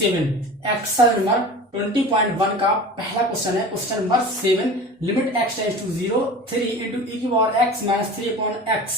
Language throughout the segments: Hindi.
7। एक्सरसाइज नंबर 20.1 का पहला क्वेश्चन है, question number 7। Limit x tends to 0 3 into e की power x minus 3 upon x।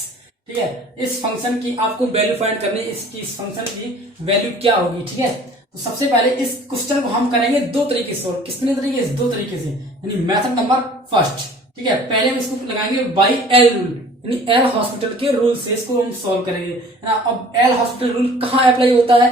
ठीक है, इस फंक्शन की आपको वैल्यू फाइंड करनी है, इस फंक्शन की वैल्यू क्या होगी। ठीक है, तो सबसे पहले इस क्वेश्चन को हम करेंगे दो तरीके से सोल्व। कितने तरीके से? दो तरीके से, यानी मेथड नंबर फर्स्ट। ठीक है, पहले हम इसको लगाएंगे बाई एल रूल, यानी एल हॉस्पिटल के रूल से इसको हम सॉल्व करेंगे, है ना। अब एल हॉस्पिटल रूल कहाँ अप्लाई होता है?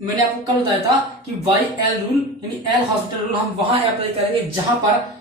मैंने आपको कल बताया था कि बाई एल रूल यानी एल हॉस्पिटल रूल हम वहां अप्लाई करेंगे जहां पर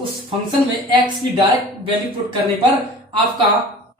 उस फंक्शन में एक्स की डायरेक्ट वैल्यू पुट करने पर आपका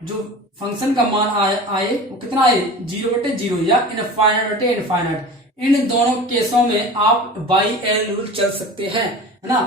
जो फंक्शन का मान आए वो कितना आए? 0/0 या इनफाइनाइट। इन दोनों केसों में आप बाई एल रूल चल सकते हैं, है ना।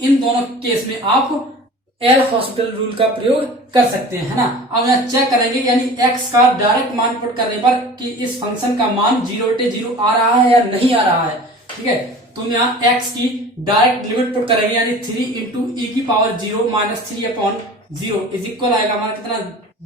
इन दोनों केस में आप एल हॉस्पिटल रूल का प्रयोग कर सकते हैं, है ना। अब यहाँ चेक करेंगे यानी एक्स का डायरेक्ट मान पुट करने पर कि इस फंक्शन का मान 0/0 आ रहा है या नहीं आ रहा है। ठीक है, तो हम यहाँ एक्स की डायरेक्ट लिमिट पुट करेंगे, यानी 3 इंटू ई की power 0 minus 3 upon 0 is equal आएगा हमारा कितना?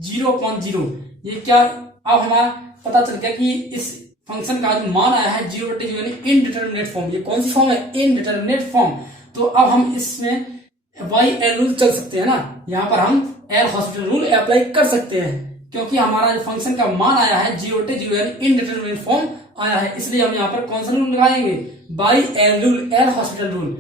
0/0। ये क्या अब हमारा पता चल गया कि इस फंक्शन का जो मान आया है 0/0 यानी इनडिटरमिनेट फॉर्म। ये कौन सी फॉर्म है? Indeterminate form. तो अब हम इसमें बाई एल रूल चल सकते हैं ना, यहाँ पर हम एल हॉस्पिटल रूल अप्लाई कर सकते हैं क्योंकि हमारा जो फंक्शन का मान आया है 0/0 यानी इनडिटरमिनेट फॉर्म आया है, इसलिए हम यहाँ पर कौन सा रूल लगाएंगे? By L rule, L hospital rule.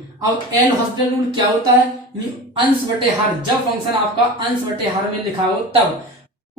अब एल हॉस्पिटल रूल क्या होता है? अंश बटे हर। जब फंक्शन आपका अंश बटे हर में लिखा हो तब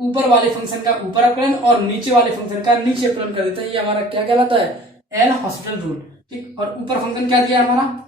ऊपर वाले फंक्शन का ऊपर अपकलन और नीचे वाले फंक्शन का नीचे अपकलन कर देता है। ये हमारा क्या कहलाता है? L'Hospital rule. ठीक, और ऊपर फंक्शन क्या दिया हमारा?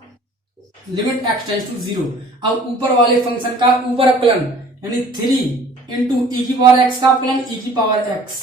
Limit x tends to 0। अब ऊपर वाले फंक्शन का ऊपर अपकलन यानी 3 इंटू ई की पावर x का अपकलन e की पावर x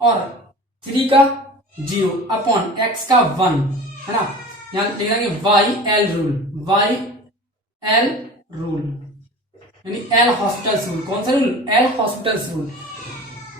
और 3 का 0 अपॉन x का 1, है ना। यहां लिख देंगे by L rule, by L rule यानी एल हॉस्पिटल्स रूल। कौन सा रूल? L Hospital's rule.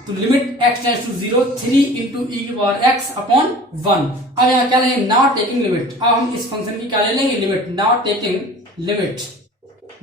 तो limit x tends to 0 3 into e की पावर x अपॉन 1। अब यहाँ क्या लेंगे? Not taking limit. अब हम इस फंक्शन की क्या ले लेंगे? Limit. Not taking limit,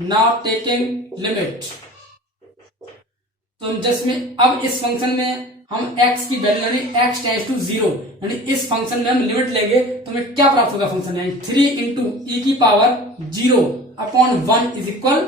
not taking limit. तो हम जिसमें अब इस फंक्शन में हम x की वैल्यू यानी x टेंड्स टू 0 यानी इस फंक्शन में हम लिमिट लेंगे तो हमें क्या प्राप्त होगा? फंक्शन यानी 3 इंटू ई की पावर 0 अपॉन 1 इज इक्वल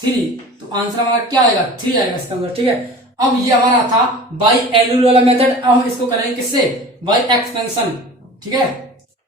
3। तो आंसर हमारा क्या आएगा? 3 आएगा इसका आंसर। ठीक है, अब ये हमारा था बाई एल रूल वाला मेथड। अब हम इसको करेंगे किससे? By expansion. ठीक है,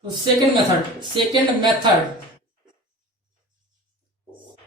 तो सेकंड मेथड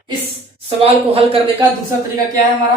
इस सवाल को हल करने का दूसरा तरीका क्या है हमारा?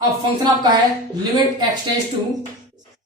अब फंक्शन आपका है लिमिट x टेंड्स टू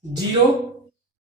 0।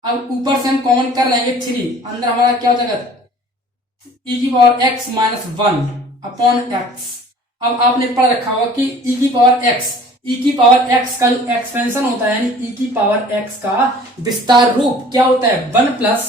अब ऊपर से हम कॉमन कर लेंगे 3, अंदर हमारा क्या हो जाएगा? e की power x minus 1 upon x। अब आपने पढ़ रखा होगा कि e की पावर x का जो एक्सपेंशन होता है यानी e की पावर x का विस्तार रूप क्या होता है? 1 प्लस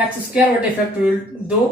x स्क्वायर बटे factorial 2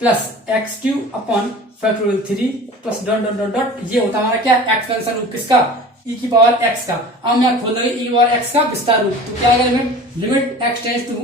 plus x cube upon factorial 3 plus dot dot dot dot. ये होता है हमारा क्या? एक्सपेंशन रूप। किसका? e की पावर x का। अब मैं खोल देंगे e की पावर x का विस्तार रूप, तो क्या आएगा? लिमिट x टेंड्स टू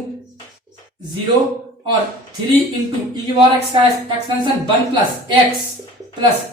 0 और 3 इंटू ई की पावर x का एक्सपेंशन 1 प्लस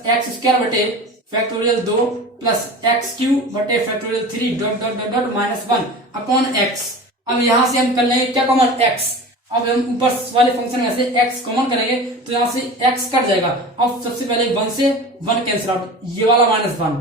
x स्क्वायर बटे फैक्टोरियल 2 प्लस x क्यूब बटे factorial 3 dot dot dot dot minus 1 upon x। अब यहां से हम कर लेंगे क्या कॉमन? x। अब हम ऊपर वाले फंक्शन में से x कॉमन करेंगे तो यहां से x कट जाएगा। अब सबसे पहले 1 से 1 कैंसिल आउट, ये वाला माइनस 1,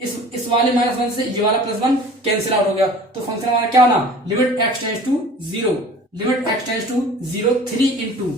इस वाले माइनस 1 से ये वाला प्लस 1 कैंसिल आउट हो गया। तो फंक्शन हमारा क्या होना? Limit x tends to 0, limit x tends to 0 3 into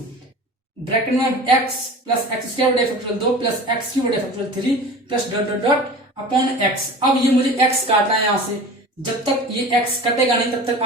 bracket में x प्लस x स्क्वायर बटे फैक्टोरियल 2 प्लस x क्यूब बटे factorial 3 plus dot dot dot upon x। अब ये मुझे x काटना है, यहां से जब तक ये x कटेगा नहीं तब तक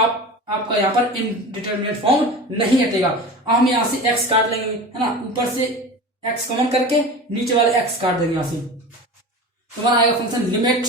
आपका यहाँ पर इनडिटरमिनेट फॉर्म नहीं हटेगा। अब हम यहाँ से x काट लेंगे, है ना। ऊपर से x कॉमन करके नीचे वाले x काट देंगे यहाँ से, तो हमारा आएगा function limit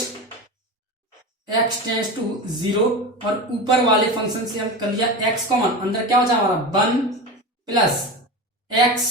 x tends to 0 और ऊपर वाले फंक्शन से हम कर लिया x कॉमन, अंदर क्या हो जाए हमारा 1 प्लस x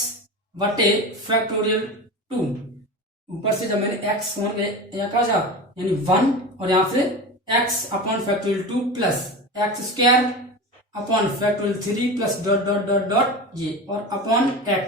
बटे फैक्टोरियल 2। ऊपर से जब मैंने x कॉमन किया यहाँ क्या हो जाए यानी 1 और यहाँ से x upon factorial 2 plus x square upon factorial 3 plus dot dot dot dot ये और अपॉन x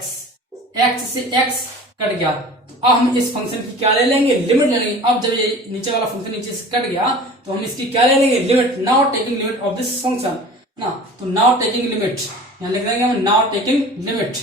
से x कट गया। तो अब हम इस फंक्शन की क्या ले लेंगे? लिमिट ले लेंगे। अब जब ये नीचे वाला फंक्शन नीचे से कट गया तो हम इसकी क्या ले लेंगे? Limit. Now taking limit of this function ना, तो तो नाउ टेकिंग लिमिट यहां लिख देंगे हम, now taking limit,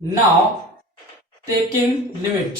now taking limit,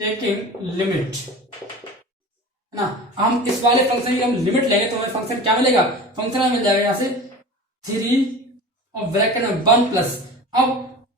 taking limit है ना। हम इस वाले फंक्शन की हम लिमिट लेंगे तो हमें फंक्शन क्या मिलेगा, फंक्शन हमें मिल जाएगा यहां से 3 और ब्रैकेट में 1 प्लस, अब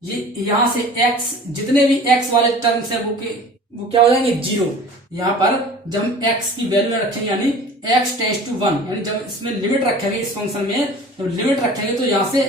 ये यहां से x जितने भी x वाले टर्म्स है वो क्या हो जाएंगे 0। यहां पर जब हम x की वैल्यू रखेंगे यानी x टेंड्स टू 1, यानी जब इसमें लिमिट रखेंगे इस फंक्शन में, जब लिमिट रखेंगे तो यहां से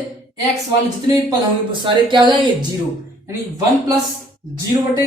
x वाले जितने भी पद होंगे वो सारे क्या हो जाएंगे 0, यानी 1 प्लस 0 बटे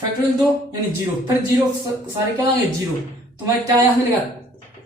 फैक्टोरियल 2 यानी 0, फिर 0 सारे क्या हो जाएंगे 0, तो हमारे क्या यहां मिलेगा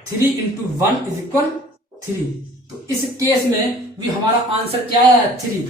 3 इंटू 1 इज इक्वल 3। तो इस केस में भी हमारा आंसर क्या है 3।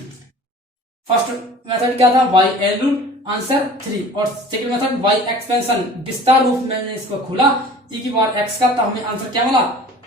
फर्स्ट मेथड क्या था y L रूल, आंसर 3, और सेकंड मेथड y एक्सपेंशन विस्तार रूप में इसको खोला e की पावर x का, तो हमें आंसर क्या मिला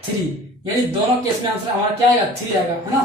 3, यानी दोनों केस में आंसर हमारा क्या आएगा 3 आएगा, है ना।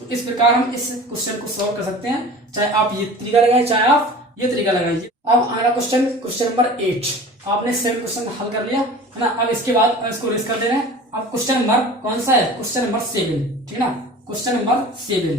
तो इस प्रकार हम इस क्वेश्चन को सॉल्व कर सकते हैं, चाहे आप ये तरीका लगाइए चाहे आप ये तरीका लगाइए। अब अगला क्वेश्चन, क्वेश्चन नंबर 8, आपने 7 क्वेश्चन हल कर लिया है ना। अब इसके बाद इसको रेस कर दे रहे हैं। अब क्वेश्चन नंबर कौन सा है, क्वेश्चन नंबर 7, ठीक है ना, क्वेश्चन नंबर 7,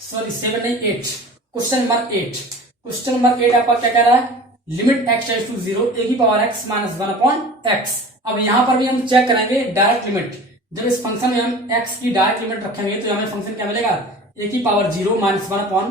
सॉरी 7 नहीं 8, क्वेश्चन नंबर 8। क्वेश्चन नंबर 8 आपका क्या कह रहा है, limit x tends to 0 a की power x minus 1 upon x। अब यहां पर भी हम चेक करेंगे डायरेक्ट लिमिट, जब इस फंक्शन में हम x की डायरेक्ट लिमिट रखेंगे तो हमें फंक्शन क्या मिलेगा a की पावर 0 माइनस 1 अपॉन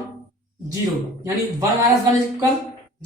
0, यानी 1 माइनस 1 इक्वल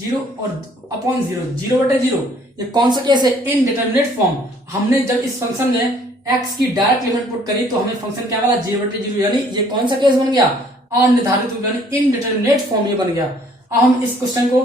0 और अपॉन 0, 0 बटे 0। ये कौन सा केस है, इनडिटरमिनेट फॉर्म। हमने जब इस फंक्शन में x की डायरेक्ट लिमिट पुट करी तो हमें फंक्शन क्या मिला 0 बटे 0, यानी ये कौन सा केस बन गया, अनिर्धारित रूप यानी इनडिटरमिनेट फॉर्म ये बन गया। अब हम इस क्वेश्चन को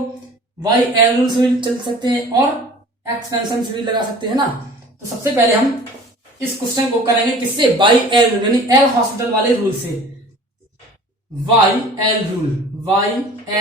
y L रूल से भी चल सकते हैं और एक्सपेंशन से भी लगा सकते हैं ना। तो सबसे पहले हम इस क्वेश्चन को करेंगे किससे, y L रूल यानी एल हॉस्पिटल वाले रूल से, y L rule, y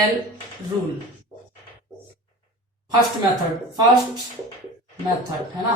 L rule first method है ना,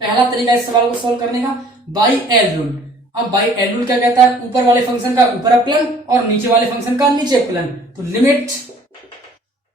पहला तरीका इस सवाल को सोल्व करने का y L रूल। अब y L रूल क्या कहता है, ऊपर वाले फंक्शन का ऊपर अपलन और नीचे वाले फंक्शन का नीचे अपलन। तो लिमिट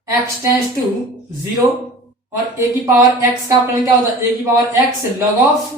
x टेंड्स टू 0 और a की पावर x का अपलन क्या होता है, a की power x log of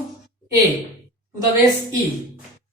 a to the base e,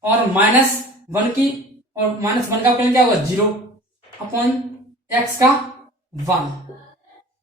और माइनस 1 की और माइनस 1 का अपलन क्या होगा 0 अपॉन x का 1।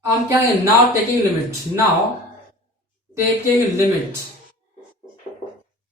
हम क्या है, now taking limit, now taking limit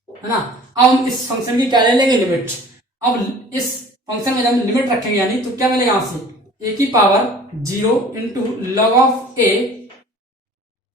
है ना। अब हम इस फंक्शन की क्या ले लेंगे लिमिट। अब इस फंक्शन में जब हम लिमिट रखेंगे यानी तो क्या मिलेगा यहां से a की power 0 into log of a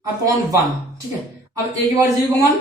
upon 1, ठीक है। अब a की पावर 0 का मान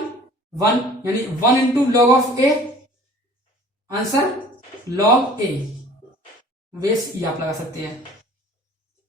1 यानी 1 into log of a, answer log a, base e आप लगा सकते हैं।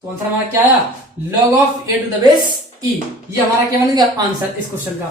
तो आंसर हमारा क्या आया, log of a to the base e, ये हमारा क्या बनेगा आंसर इस क्वेश्चन का।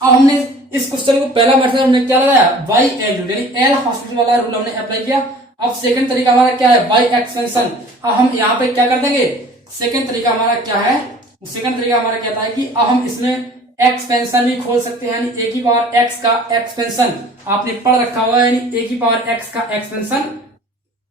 अब हमने इस क्वेश्चन को पहला मेथड हमने क्या लगाया y L रूल यानी एल हॉस्पिटल वाला रूल हमने अप्लाई किया। अब सेकंड तरीका हमारा क्या है y एक्सपेंशन। अब हम यहाँ पे क्या कर देंगे, सेकंड तरीका हमारा क्या है, सेकंड तरीका हमारा कहता है कि अब हम इसमें एक्सपेंशन भी खोल सकते हैं, यानी a की पावर x का एक्सपेंशन आपने पढ़ रखा हुआ है, यानी a की पावर x का एक्सपेंशन,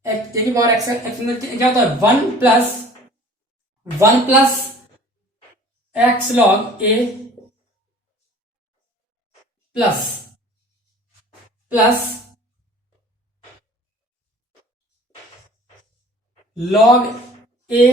a की पावर x का एक्सपेंशन क्या होता है 1 plus x log a plus log a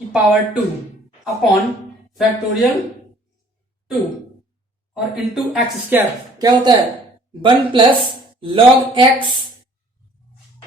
की पावर 2 अपॉन फैक्टोरियल 2 और इंटू एक्स स्क्वायर क्या होता है 1 प्लस log x,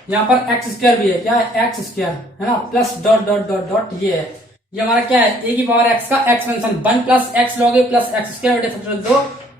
यहां पर एक्स स्क्वायर भी है, क्या है एक्स स्क्वायर है ना, plus dot dot dot dot ये है, ये हमारा क्या है a की पावर x का expansion 1 plus x log a plus x square बटे फैक्टोरियल 2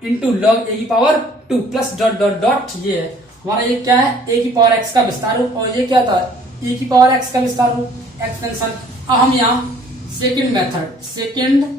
इंटू लॉग a की power 2 plus dot dot dot ये है हमारा, ये क्या है a की पावर x का विस्तार रूप और ये क्या था e की पावर x का विस्तार रूप एक्सपेंशन। अब हम यहाँ सेकंड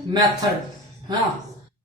मेथड हाँ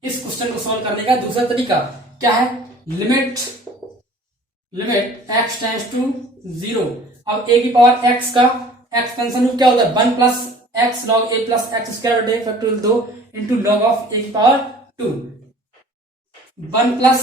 इस क्वेश्चन को सॉल्व करने का दूसरा तरीका क्या है, लिमिट x टेंड्स टू 0। अब a की पावर x का एक्सपेंशन रूप क्या होता है 1 plus x log a plus x square बटे factorial 2 into log of a की power 2, 1 plus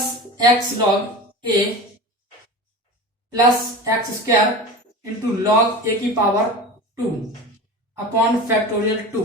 x log a plus x square into log a की power 2 upon factorial 2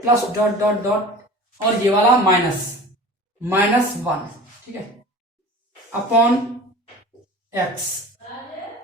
plus dot dot dot और ये वाला माइनस -1, ठीक है, अपॉन x।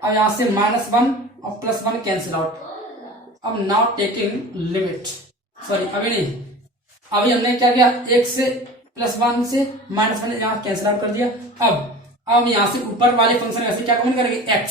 अब यहां से -1 और +1 कैंसिल आउट। अब नाउ टेकिंग लिमिट, सॉरी अभी नहीं, अभी हमने क्या किया, 1 से +1 से -1 यहां कैंसिल आउट कर दिया। अब यहां से ऊपर वाले फंक्शन ऐसे क्या कॉमन करेंगे, x।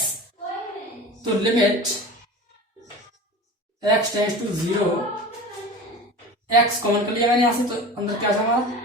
तो limit x tends to 0, x common कर लिया मैंने यहां से, तो अंदर क्या था हमारा,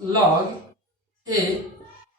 log a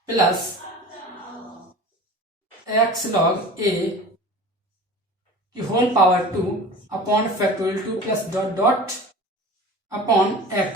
plus x log a की whole power 2 upon factorial 2 plus dot dot upon x।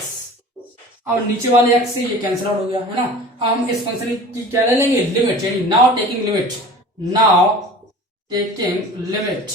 अब नीचे वाले x से ये कैंसिल आउट हो गया है ना। अब हम इस फंक्शन की क्या ले लेंगे, लिमिट, यानी now taking limit, now taking limit,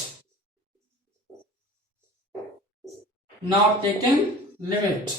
now taking limit.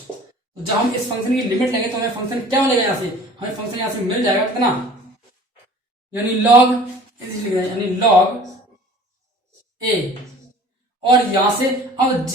जब हम इस फंक्शन की लिमिट लेंगे तो हमें फंक्शन क्या मिलेगा, यहां से हमें फंक्शन यहां से मिल जाएगा कितना, यानी लॉग, यानी लॉग ए। और यहां से अब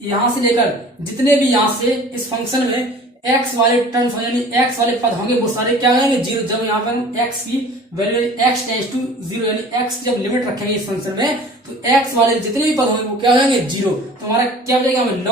यहां से लेकर जितने भी यहां से इस फंक्शन में x वाले टर्म्स यानी x वाले पद होंगे वो सारे क्या हो जाएंगे, 0। जब यहाँ पर x की वैल्यू x टेंड्स टू 0 यानी x की जब लिमिट रखेंगे इस फंक्शन में तो x वाले जितने भी पद होंगे वो क्या हो जाएंगे, 0। तो हमारा क्या हो जाएगा, हमें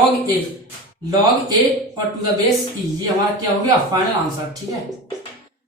log a और टू द बेस e, ये हमारा क्या हो गया, फाइनल आंसर, ठीक है।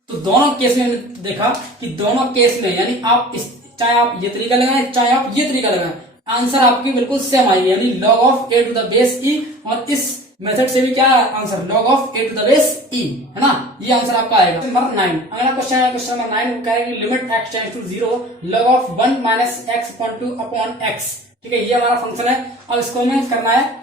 तो दोनों केस में हमने देखा कि दोनों केस में यानी आप चाहे आप ये तरीका लगाएं चाहे आप ये तरीका लगाएं, आंसर आपकी बिल्कुल सेम आएगी, यानी log of a to the base e। और इस मेथड से भी क्या answer, log of a to the base e, है ना, ये आंसर आपका आएगा। नंबर 9, अगला क्वेश्चन है, क्वेश्चन नंबर 9 कह रहा है limit x tends to 0 log of 1 minus x upon 2 upon x, ठीक है, ये हमारा फंक्शन है। अब इसको हमें करना है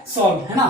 सॉल्व, है ना।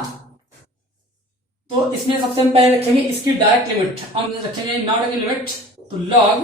तो इसमें सबसे हम पहले रखेंगे इसकी डायरेक्ट लिमिट, हम रखेंगे नॉट की लिमिट, तो log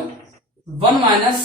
1 माइनस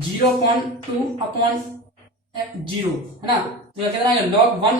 0.2 अपॉन 0, है ना। तो क्या कहना है, log 1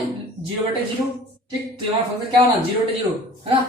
0/0, ठीक। तो हमारा फंक्शन क्या होना, 0/0, है ना।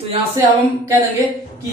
तो यहां से अब हम कह देंगे कि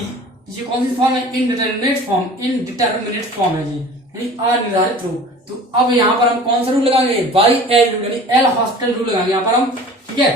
ये कौन सी फॉर्म है, इनडिटरमिनेट फॉर्म, इनडिटरमिनेट फॉर्म है ये, यानी अनिर्धारित रूप। तो अब यहां पर हम कौन सा रूल लगाएंगे, बाई एल रूल, यानी एल हॉस्पिटल रूल लगाएंगे यहां पर हम, ठीक है।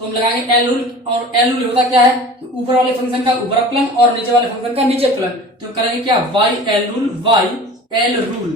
तो हम लगाएंगे एल रूल, और एल रूल होता क्या है, ऊपर वाले फंक्शन का ऊपर अपलन और नीचे वाले फंक्शन का नीचे अपलन। तो करेंगे क्या, by L rule, by L rule,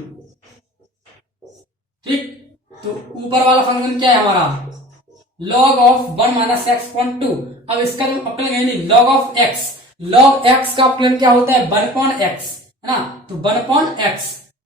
ठीक। तो ऊपर वाला फंक्शन क्या है हमारा, log of 1 minus x upon 2। अब इसका जो अपलन यानी log of x, log x का अपलन क्या होता है, 1 अपॉन x, है ना। तो 1 अपॉन x,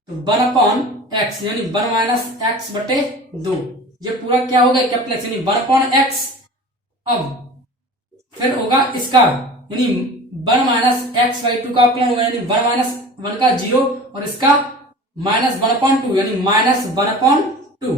तो 1 अपॉन x यानी 1 माइनस एक्स बटे 2, ये पूरा क्या होगा, कैपिटल यानी 1 अपॉन x। अब फिर होगा इसका यानी 1 माइनस एक्स बाई 2 का अपलन होगा, यानी 1 माइनस 1 का 0 और इसका माइनस 1/2 यानी माइनस 1/2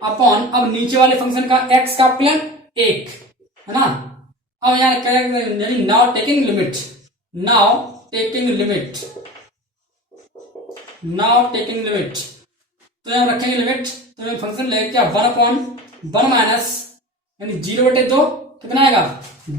अपॉन, अब नीचे वाले फंक्शन का x का अपलन 1, है ना। अब यहां क्या यानी now taking limit, now taking limit, now taking limit. तो यहां रखेंगे लिमिट, तो फंक्शन लेगा क्या, 1/1 माइनस यानी 0/2 कितना आएगा,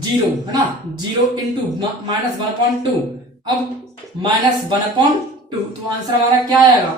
0, है ना। 0 इंटू माइनस 1/2, अब माइनस 1/2, तो आंसर हमारा क्या आएगा,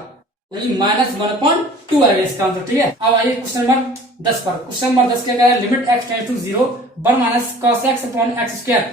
यानी माइनस 1/2 आएगा इसका आंसर, ठीक है। अब आइए क्वेश्चन नंबर 10 पर। क्वेश्चन नंबर 10 क्या कह रहा है, limit x tends to 0 1 minus cos x upon x square,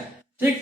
ठीक।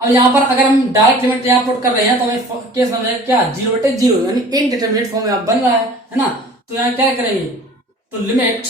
अब यहां पर अगर हम डायरेक्ट लिमिट यहां पुट कर रहे हैं तो हमें केस बन जाएगा क्या, 0/0 यानी इनडिटरमिनेट फॉर्म में बन रहा है ना। तो यहां क्या करेंगे, तो लिमिट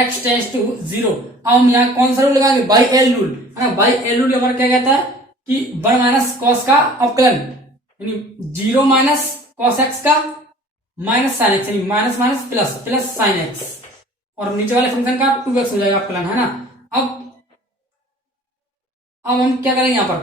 x टेंड्स टू 0। अब हम यहाँ कौन सा रूल लगाएंगे, बाई एल रूल, है ना। बाई एल रूल हमारा क्या कहता है कि 1 माइनस कॉस का अवकलन, यानी 0 माइनस कॉस एक्स का माइनस साइन एक्स, यानी minus minus plus, plus sine x, और नीचे वाले फंक्शन का 2x हो जाएगा अवकलन, है ना। अब हम क्या करेंगे यहाँ पर,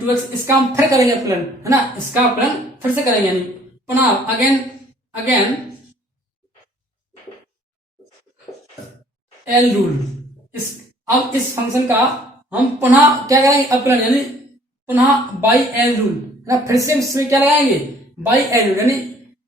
2x इसका हम फिर करेंगे अवकलन, है ना। इसका अवकलन फिर से करेंगे, यानी पुनः अगेन एल रूल। अब इस फंक्शन का हम पुनः क्या करेंगे, अवकलन, यानी पुनः बाई एल रूल, है ना। फिर से इसमें क्या लगाएंगे, बाई एल रूल, यानी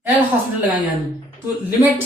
एल हॉस्पिटल लगाएंगे, यानी तो limit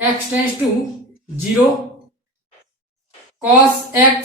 x tends to 0 cos x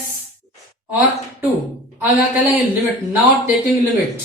और 2। अब यहां क्या लेंगे, limit, now taking limit,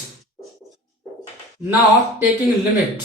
now taking limit,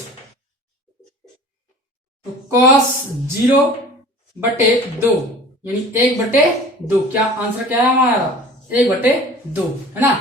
तो cos 0/2 यानी 1/2। क्या आंसर क्या है हमारा? 1/2 है ना।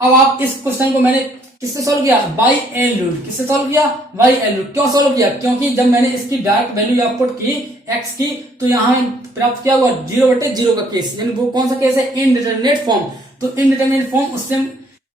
अब आप इस क्वेश्चन को मैंने किससे सॉल्व किया? By L rule. किससे सॉल्व किया? By L rule. क्यों सॉल्व किया? क्योंकि जब मैंने इसकी डायरेक्ट वैल्यू पुट की एक्स की, तो यहां प्राप्त किया हुआ 0/0 का केस, यानी वो कौन सा केस है? Indeterminate form. तो इनडिटरमिनेट फॉर्म, उससे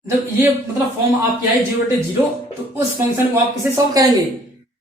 जब ये मतलब फॉर्म आपकी आई 0/0, तो उस फंक्शन को आप किसे सॉल्व करेंगे?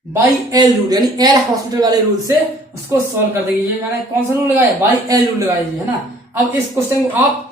बाई एल रूल, यानी एल हॉस्पिटल वाले रूल से उसको सॉल्व कर देंगे। ये मैंने कौन सा रूल लगाया? बाई एल रूल लगाया, है ना। अब इस क्वेश्चन को आप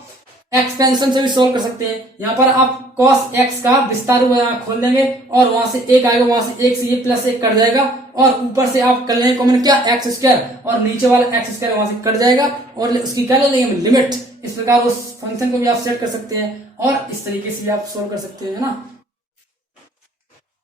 एक्सपेंशन से भी सॉल्व कर सकते हैं। यहाँ पर आप cos x का विस्तार खोल देंगे और वहां से 1 आएगा, वहां से 1 से ये +1 कट जाएगा, और ऊपर से आप कर लेंगे कॉमन क्या? x², और नीचे वाला x² वहां से कट जाएगा, और उसकी क्या ले लेंगे? लिमिट। इस प्रकार उस फंक्शन को भी आप सेट कर सकते हैं और इस तरीके से आप सोल्व कर सकते हैं, ना।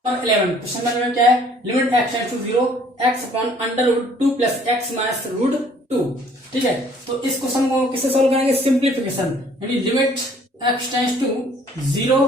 और 11 क्वेश्चन नंबर क्या है? Limit x tends to 0 x/√2 + x - √2। ठीक है, तो इस क्वेश्चन को किससे सोल्व करेंगे? सिंप्लीफिकेशन, यानी limit x tends to 0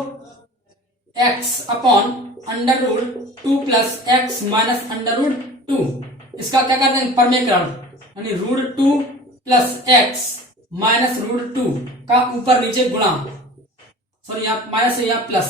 x/√2 + x - √2। इसका क्या करते हैं? परमेकरण, यानी √2 + x - √2 का ऊपर नीचे गुणा, सॉरी यहाँ माइनस है, यहाँ प्लस,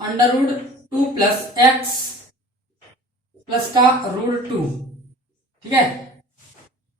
√2 + x प्लस का √2। ठीक है,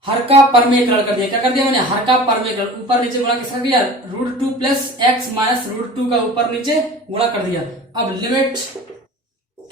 हर का परमेकरण कर दिया। क्या कर दिया मैंने? हर का परमेकरण, ऊपर नीचे गुणा किसका दिया? √2 + x - √2 का ऊपर नीचे गुणा कर दिया। अब limit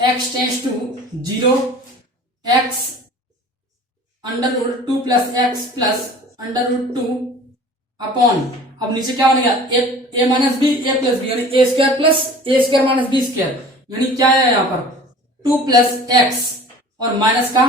x tends to 0 x/√2 + x +√2 upon, अब नीचे क्या बनेगा? a - b a + b, यानी a² + a² - b², यानी क्या है यहाँ पर? 2 + x और माइनस का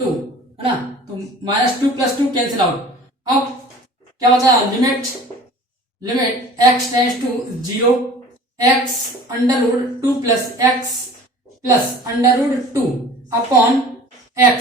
2, है ना। तो -2 + 2 कैंसिल आउट। अब क्या बचा? Limit x tends to 0 x/√2 + x +√2 upon x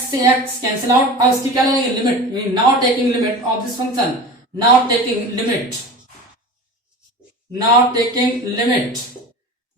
से x कैंसिल आउट। अब इसकी क्या लेंगे? Limit, now taking limit of this function, now taking limit.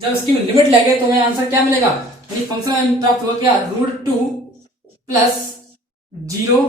जब इसकी लिमिट लगे तो हमें आंसर क्या मिलेगा? यानी फंक्शन में प्राप्त हो गया √2 + 0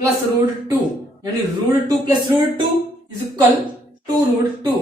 + √2, यानी √2 + √2 = 2√2।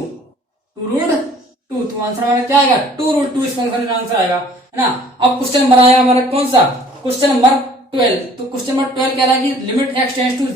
तो आंसर हमारा क्या आएगा? 2√2 इस फंक्शन का आंसर आएगा, है ना। अब क्वेश्चन नंबर आएगा हमारा कौन सा? Question number 12। तो क्वेश्चन नंबर 12 कह रहा है कि limit x tends to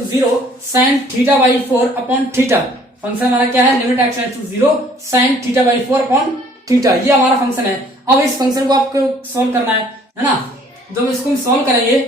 0 sin θ/4 upon theta. Function हमारा क्या है? Limit x tends to 0 sin θ/4 upon theta, ये हमारा फंक्शन है। अब इस फंक्शन को आपको सोल्व करना है ना। जब इसको हम सोल्व करेंगे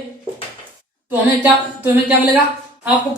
तो हमें क्या मिलेगा? आपको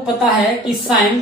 पता है कि साइन,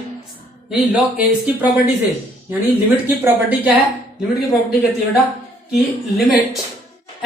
यानी लॉग इसकी प्रॉपर्टी से, यानी लिमिट की प्रॉपर्टी क्या है? लिमिट की प्रॉपर्टी कहती है बेटा कि लिमिट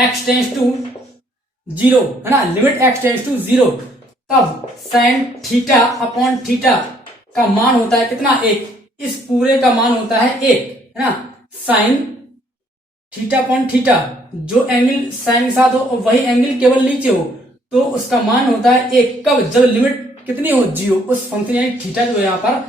x टेंड्स टू 0, है ना। लिमिट x टेंड्स टू 0, तब साइन थीटा अपॉन थीटा का मान होता है कितना? 1। इस पूरे का मान होता है 1, है ना। साइन थीटा अपॉन थीटा, जो एंगल साइन के साथ हो वही एंगल केवल नीचे हो, तो उसका मान होता है 1। कब? जब लिमिट कितनी हो? 0। उस फंक्शन यानी थीटा जो है यहाँ पर,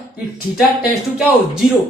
थीटा टेंड्स टू क्या हो? 0,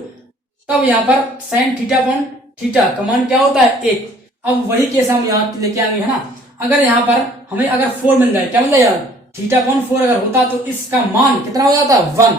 तब यहाँ पर साइन थीटा अपॉन थीटा का मान क्या होता है? 1। अब वही केस हम यहाँ लेके आएंगे, है ना। अगर यहाँ पर हमें अगर 4 मिल जाए, क्या मिल जाएगा? थीटा अपॉन 4 अगर होता तो इसका मान कितना हो जाता? 1।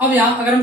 अब यहाँ अगर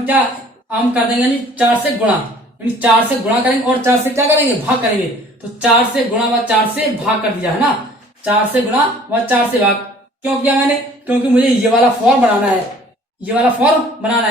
हम कर देंगे, यानी 4 से गुणा, यानी 4 से गुणा करेंगे और 4 से क्या करेंगे? भाग करेंगे। तो 4 से गुणा व 4 से भाग कर दिया, है ना। 4 से गुणा व 4 से भाग क्यों किया मैंने? क्योंकि मुझे ये वाला फॉर्म बनाना है,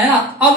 ना। अब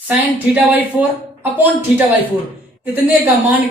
साइन θ/4 अपॉन θ/4, इतने का मान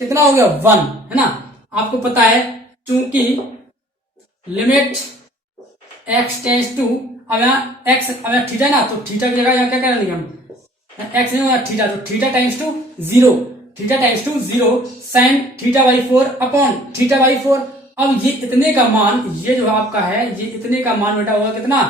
कितना हो गया? 1, है ना। आपको पता है चूंकि लिमिट x टेंड्स टू, अब यहाँ x अब थीटा ना, तो थीटा की जगह यहाँ क्या करेंगे हम? x नहीं होगा थीटा, तो theta times two 0 sine θ/4 upon θ/4। अब ये इतने का मान, ये जो आपका है, ये इतने का मान बेटा होगा कितना?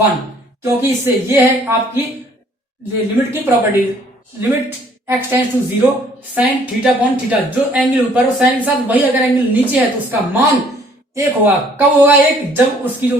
1, क्योंकि इससे ये है आपकी लिमिट की property. Limit x tends to 0 sine theta upon theta, जो एंगल ऊपर हो साइन के साथ, वही अगर एंगल नीचे है तो उसका मान 1 होगा। कब होगा 1? जब उसकी जो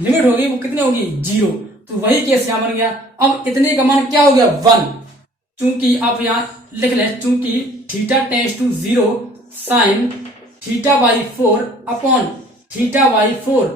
लिमिट होगी वो कितनी होगी? 0। तो वही केस यहां बन गया। अब इतने का मान क्या हो गया? 1। चूंकि आप यहां लिख लें, चूंकि theta tends to 0 sine θ/4 upon theta by 4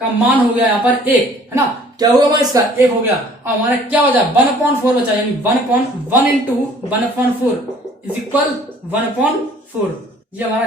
का मान हो गया यहाँ पर 1, है ना। क्या होगा भाई इसका 1 हो गया। अब हमारा क्या हो जाए 1/4 बचा, यानी 1/1 इंटू 1/4 इज इक्वल 1/4। ये हमारा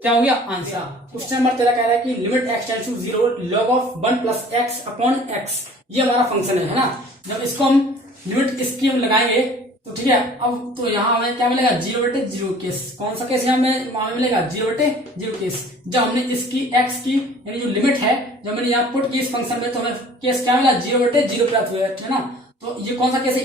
क्या हो गया आंसर। क्वेश्चन नंबर 13 कह रहा है कि limit x tends to 0 log of 1 plus x upon x. ये हमारा फंक्शन है ना। जब इसको हम लिमिट इसकी हम लगाएंगे तो ठीक है। अब तो यहाँ हमें क्या मिलेगा 0/0 केस। कौन सा केस हमें मिलेगा 0/0 केस। जब हमने इसकी x की यानी जो लिमिट है जब मैंने यहाँ पुट की इस फंक्शन में तो हमें केस क्या मिला 0/0 प्राप्त हुआ है ना। तो ये कौन सा केस है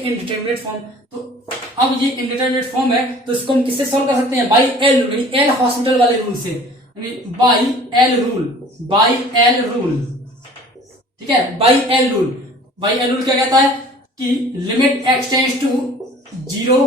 इनडिटरमिनेट फॉर्म। तो अब ये इनडिटरमिनेट फॉर्म है तो इसको हम किससे सॉल्व कर सकते हैं by L rule, L hospital वाले रूल से, बाई एल रूल। ठीक है by L rule. By L rule क्या कहता है कि लिमिट x टेंड्स टू 0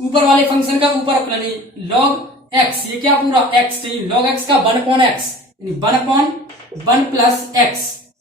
ऊपर वाले फंक्शन का ऊपर यानी log x, ये क्या पूरा x log x का 1/x यानी 1/1 प्लस x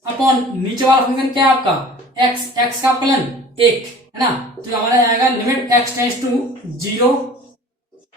अपॉन नीचे वाला फंक्शन क्या है आपका x का फलन 1, है ना। तो हमारा आएगा limit x tends to 0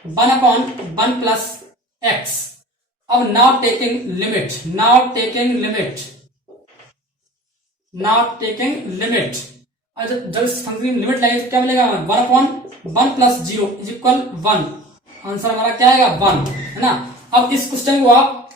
1/1 plus x। अब नाउ टेकिंग लिमिट जब इस फंक्शन की लिमिट लगेगी तो क्या मिलेगा 1/1 प्लस 0 इज इक्वल 1। आंसर हमारा क्या आएगा 1, है ना। अब इस क्वेश्चन को आप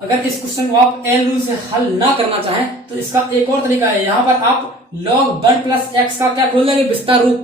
अगर इस क्वेश्चन को आप एल रूल से हल ना करना चाहें तो इसका एक और तरीका है। यहां पर आप log 1 प्लस एक्स का क्या खोल देंगे विस्तार रूप।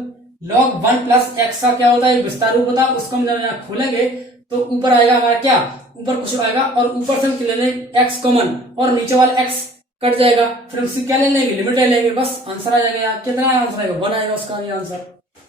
log 1 प्लस एक्स का क्या होता है विस्तार रूप होता है। उसको हम जब यहाँ खोलेंगे तो ऊपर आएगा हमारा क्या ऊपर कुछ आएगा और ऊपर से हम ले लेंगे एक्स कॉमन और नीचे वाला एक्स कट जाएगा। फिर उसकी क्या ले लेंगे लिमिट ले लेंगे, बस आंसर आ जाएगा। यहाँ कितना आंसर आएगा 1 आएगा उसका ये आंसर।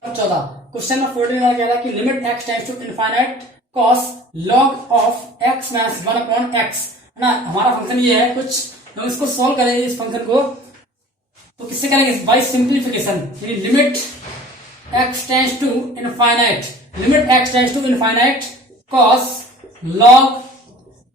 अब 14 क्वेश्चन नंबर 14 वाला कह रहा है कि limit x tends to infinite cos log of x minus 1/x, है ना। हमारा फंक्शन ये है कुछ हम इसको सॉल्व करेंगे इस फंक्शन को तो किससे करेंगे बाई सिंप्लीफिकेशन यानी limit x tends to infinite cos log।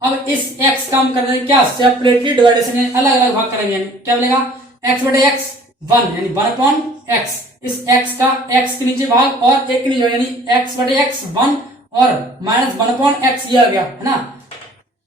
अब इस x का हम करेंगे क्या सेपरेटली डिवाइडेशन यानी अलग अलग भाग करेंगे। यानी क्या मिलेगा x/x 1 यानी 1/x। इस x का x के नीचे भाग और 1 के नीचे भाग यानी x/x 1 और माइनस 1/x ये आ गया, है ना।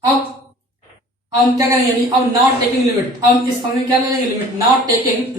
अब हम क्या करेंगे यानी अब नाउ टेकिंग लिमिट। अब इस फंक्शन क्या ले लेंगे लिमिट नाउ टेकिंग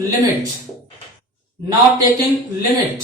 लिमिट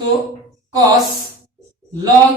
तो cos log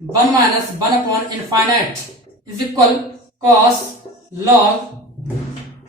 1 minus infinite is equal cos log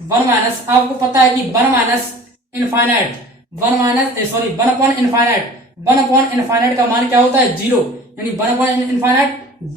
1 minus आपको पता है कि 1 माइनस इनफाइनाइट 1/इनफाइनाइट का मान क्या होता है 0 यानी 1/इनफाइनाइट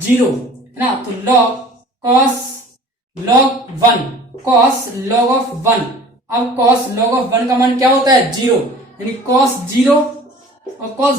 0, है ना। तो cos log ऑफ 1। अब cos log ऑफ 1 का मान क्या होता है 0 यानी cos 0 और cos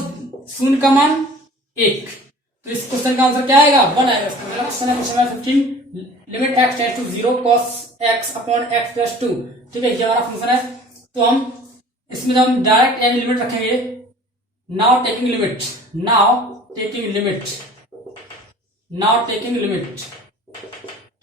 0 का मान 1। तो इस क्वेश्चन का आंसर क्या आएगा 1 आएगा। Question number 15 limit x tends to 0 cos x upon x plus 2। ठीक है ये हमारा फंक्शन है। तो हम इसमें जब हम डायरेक्ट यानी लिमिट रखेंगे नाउ टेकिंग लिमिट।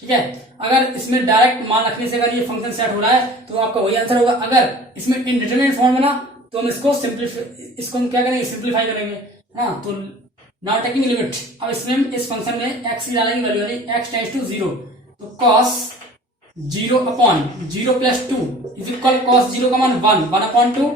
ठीक है अगर इसमें डायरेक्ट मान रखने से अगर ये फंक्शन सेट हो रहा है तो आपका वही आंसर होगा। अगर इसमें इनडिटरमिनेट फॉर्म बना तो हम इसको हम क्या करेंगे सिंप्लीफाई करेंगे, है ना। तो नाउ टेकिंग लिमिट अब इसमें इस फंक्शन में x की डालेंगे वैल्यू यानी x टेंड्स टू 0 तो cos 0 upon 0 plus 2 is equal cos 0 का मान 1/2।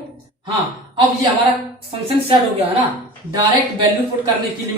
हाँ अब ये हमारा फंक्शन सेट हो गया है ना। डायरेक्ट वैल्यू पुट करने की लिमिट